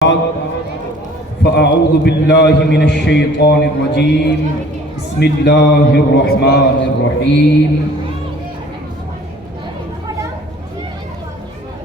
فأعوذ بالله من الشيطان الرجيم بسم الله الرحمن الرحيم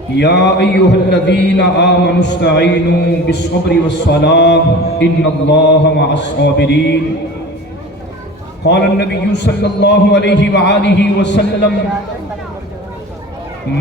يا أيها الذين آمنوا استعينوا بالصبر والصلاة إن الله مع الصابرين قال النبي صلى الله عليه وآله وسلم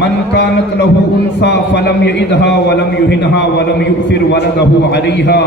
من كانت له انثى فلم يئدها ولم يهنها ولم يؤثر ولده عليها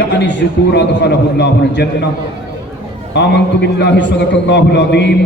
يعني الذكور ادخله الله الجنة آمنت بالله صدق الله العظيم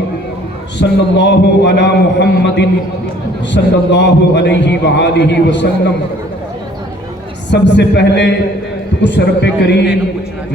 صلى الله على محمد صلی اللہ علیہ وآلہ وسلم۔ سب سے پہلے تو اس رب کریم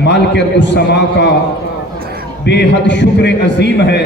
مالک ارض السماء کا بے حد شکر عظیم ہے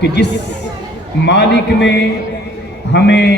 کہ جس مالک نے ہمیں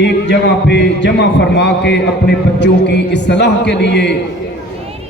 ایک جگہ پہ جمع فرما کے اپنے بچوں کی اصلاح کے لیے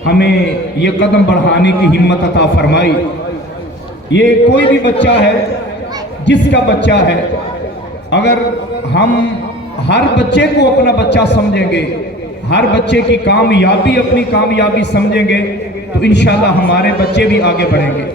ہمیں یہ قدم بڑھانے کی ہمت عطا فرمائی۔ یہ کوئی بھی بچہ ہے، جس کا بچہ ہے، اگر ہم ہر بچے کو اپنا بچہ سمجھیں گے، ہر بچے کی کامیابی اپنی کامیابی سمجھیں گے تو انشاءاللہ ہمارے بچے بھی آگے بڑھیں گے۔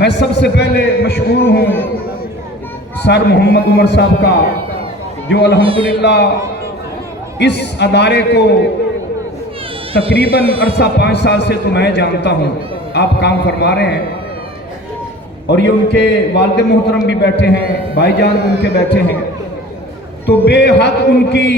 میں سب سے پہلے مشکور ہوں سر محمد عمر صاحب کا، جو الحمدللہ اس ادارے کو تقریباً عرصہ 5 سال سے تو میں جانتا ہوں، آپ کام فرما رہے ہیں، اور یہ ان کے والد محترم بھی بیٹھے ہیں، بھائی جان ان کے بیٹھے ہیں، تو بے حد ان کی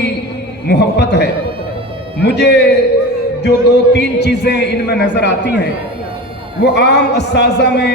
محبت ہے۔ مجھے جو 2-3 چیزیں ان میں نظر آتی ہیں، وہ عام اساتذہ میں،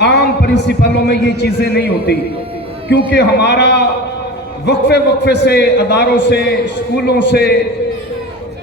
عام پرنسپلوں میں یہ چیزیں نہیں ہوتی، کیونکہ ہمارا وقفے سے، اداروں سے، اسکولوں سے،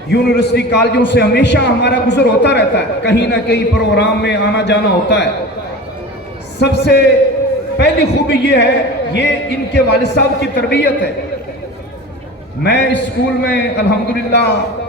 یونیورسٹی کالجوں سے ہمیشہ ہمارا گزر ہوتا رہتا ہے، کہیں نہ کہیں پروگرام میں آنا جانا ہوتا ہے۔ سب سے پہلی خوبی یہ ہے، یہ ان کے والد صاحب کی تربیت ہے۔ میں اسکول میں الحمدللہ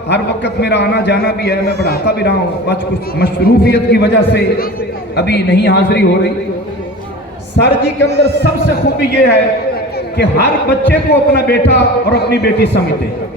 ہر وقت میرا آنا جانا بھی ہے، میں پڑھاتا بھی رہا ہوں، آج کچھ مصروفیت کی وجہ سے ابھی نہیں حاضری ہو رہی۔ سر جی کے اندر سب سے خوبی یہ ہے کہ ہر بچے کو اپنا بیٹا اور اپنی بیٹی سمجھتے ہیں۔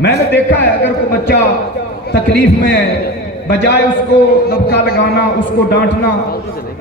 میں نے دیکھا ہے، اگر کوئی بچہ تکلیف میں ہے، بجائے اس کو دبکا لگانا، اس کو ڈانٹنا،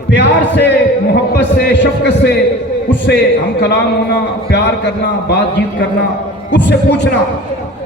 پیار سے، محبت سے، شفقت سے اس سے ہم کلام ہونا، پیار کرنا، بات چیت کرنا، اس سے پوچھنا۔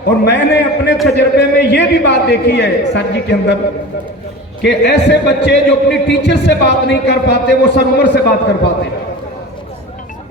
اور میں نے اپنے تجربے میں یہ بھی بات دیکھی ہے سر جی کے اندر کہ ایسے بچے جو اپنی ٹیچر سے بات نہیں کر پاتے، وہ سر عمر سے بات کر پاتے۔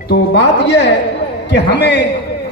تو بات یہ ہے کہ ہمیں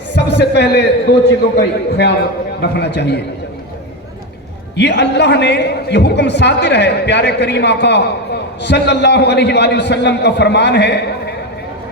سب سے پہلے 2 چیزوں کا خیال رکھنا چاہیے۔ یہ اللہ نے یہ حکم صادر ہے، پیارے کریم آقا صلی اللہ علیہ وآلہ وسلم کا فرمان ہے،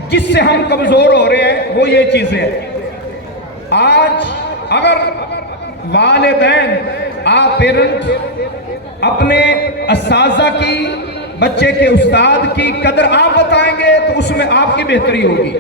جس سے ہم کمزور ہو رہے ہیں وہ یہ چیزیں ہیں۔ آج اگر والدین، آپ پیرنٹ اپنے اساتذہ کی، بچے کے استاد کی قدر آپ بتائیں گے تو اس میں آپ کی بہتری ہوگی۔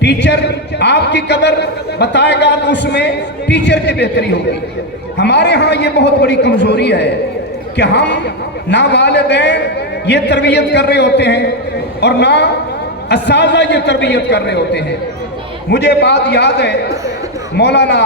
ٹیچر آپ کی قدر بتائے گا تو اس میں ٹیچر کی بہتری ہوگی۔ ہمارے ہاں یہ بہت بڑی کمزوری ہے کہ ہم نہ والدین یہ تربیت کر رہے ہوتے ہیں اور نہ اساتذہ یہ تربیت کر رہے ہوتے ہیں۔ مجھے بات یاد ہے، مولانا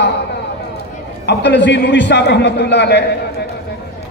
عبدالعزیز نوری صاحب رحمۃ اللہ علیہ،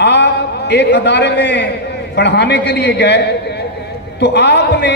آپ ایک ادارے میں پڑھانے کے لیے گئے تو آپ نے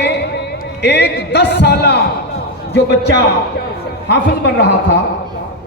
ایک 10 سالہ جو بچہ حافظ بن رہا تھا،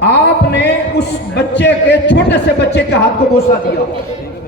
آپ نے اس بچے کے، چھوٹے سے بچے کے ہاتھ کو بوسہ دیا۔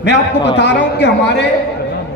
میں آپ کو بتا رہا ہوں کہ ہمارے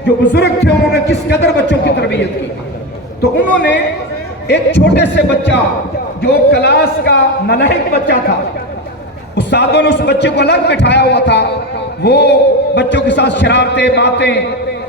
جو بزرگ تھے انہوں نے کس قدر بچوں کی تربیت کی۔ تو انہوں نے ایک چھوٹے سے بچہ جو کلاس کا نالائق بچہ تھا، استادوں نے اس بچے کو الگ بٹھایا ہوا تھا، وہ بچوں کے ساتھ شرارتیں، باتیں،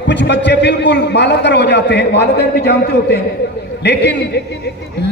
کچھ بچے بالکل بالاتر ہو جاتے ہیں، والدین بھی جانتے ہوتے ہیں، لیکن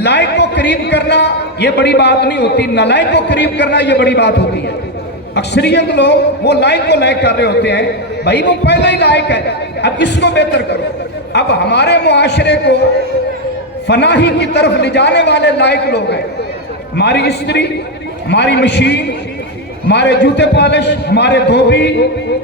لائق کو قریب کرنا یہ بڑی بات نہیں ہوتی، نالائق کو قریب کرنا یہ بڑی بات ہوتی ہے۔ اکثریت لوگ وہ لائق کو لائق کر رہے ہوتے ہیں، بھائی وہ پہلے ہی لائق ہے، اب اس کو بہتر کرو۔ اب ہمارے معاشرے کو فناہی کی طرف لے جانے والے لائق لوگ ہیں، ہماری استری، ہماری مشین، ہمارے جوتے پالش، ہمارے دھوبی،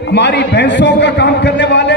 ہماری بھینسوں کا کام کرنے والے،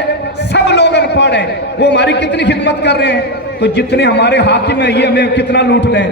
سب لوگ ان پڑھ ہیں، وہ ہماری کتنی خدمت کر رہے ہیں، تو جتنے ہمارے حاکم ہیں یہ ہمیں کتنا لوٹ لیں۔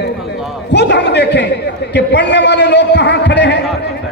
خود ہم دیکھیں کہ پڑھنے والے لوگ کہاں کھڑے ہیں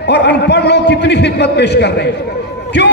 اور ان پڑھ لوگ کتنی خدمت پیش کر رہے ہیں. کیوں؟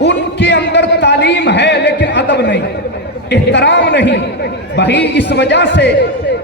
ان کے اندر تعلیم ہے لیکن ادب نہیں، احترام نہیں. بھائی اس وجہ سے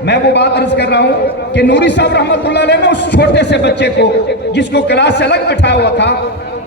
میں وہ بات عرض کر رہا ہوں کہ نوری صاحب رحمت اللہ علیہ نے اس چھوٹے سے بچے کو جس کو کلاس سے الگ بٹھایا ہوا تھا،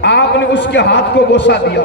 آپ نے اس کے ہاتھ کو بوسہ دیا.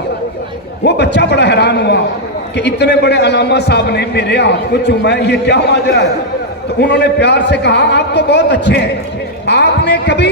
وہ بچہ بڑا حیران ہوا کہ اتنے بڑے علامہ صاحب نے میرے ہاتھ کو چوما ہے، یہ کیا ماجرا ہے؟ تو انہوں نے پیار سے کہا آپ تو بہت اچھے ہیں، آپ نے کبھی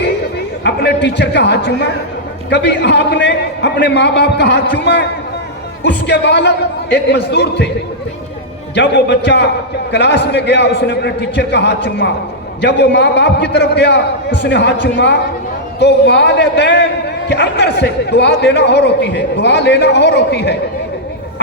اپنے ٹیچر کا ہاتھ چوما ہے؟ کبھی آپ نے اپنے ماں باپ کا ہاتھ چوما ہے؟ اس کے والد ایک مزدور تھے. جب وہ بچہ کلاس میں گیا اس نے اپنے ٹیچر کا ہاتھ چوما. جب وہ ماں باپ کی طرف گیا اس نے ہاتھ چوما. تو والدین کے اندر سے دعا دینا اور ہوتی ہے، دعا لینا اور ہوتی ہے.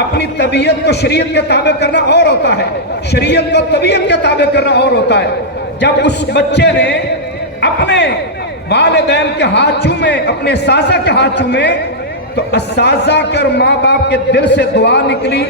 اپنی طبیعت کو شریعت کے تابع کرنا اور ہوتا ہے، شریعت کو طبیعت کے تابع کرنا اور ہوتا ہے. جب اس بچے نے اپنے والدین کے ہاتھ چومے، اپنے اساتذہ کے ہاتھ چومے، تو اساتذہ کر ماں باپ کے دل سے دعا نکلی،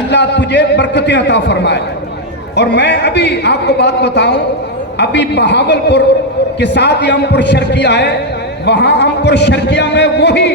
اللہ تجھے برکتیں عطا فرمائے. اور میں ابھی آپ کو بات بتاؤں، ابھی بہاول پور کے ساتھ ہی امپور شرکیہ ہے، وہاں امپور شرکیہ میں وہی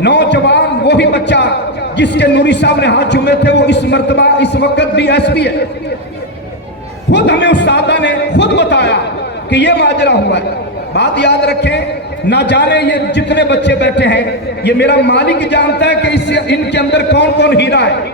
نوجوان، وہی بچہ جس کے نوری صاحب نے ہاتھ چومے تھے، وہ اس مرتبہ اس وقت بھی ایس پی ہے. خود ہمیں استادہ نے خود بتایا کہ یہ ماجرا ہوا ہے. بات یاد رکھیں، نہ جانے یہ جتنے بچے بیٹھے ہیں، یہ میرا مالک جانتا ہے کہ ان کے اندر کون کون ہیرا ہے.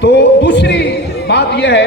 تو دوسری بات یہ ہے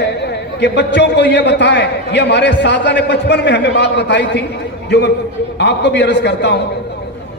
کہ بچوں کو یہ بتائیں، یہ ہمارے اساتذہ نے بچپن میں ہمیں بات بتائی تھی جو میں آپ کو بھی عرض کرتا ہوں.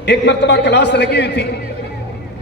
ایک مرتبہ کلاس لگی ہوئی تھی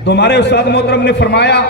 تو ہمارے استاد محترم نے فرمایا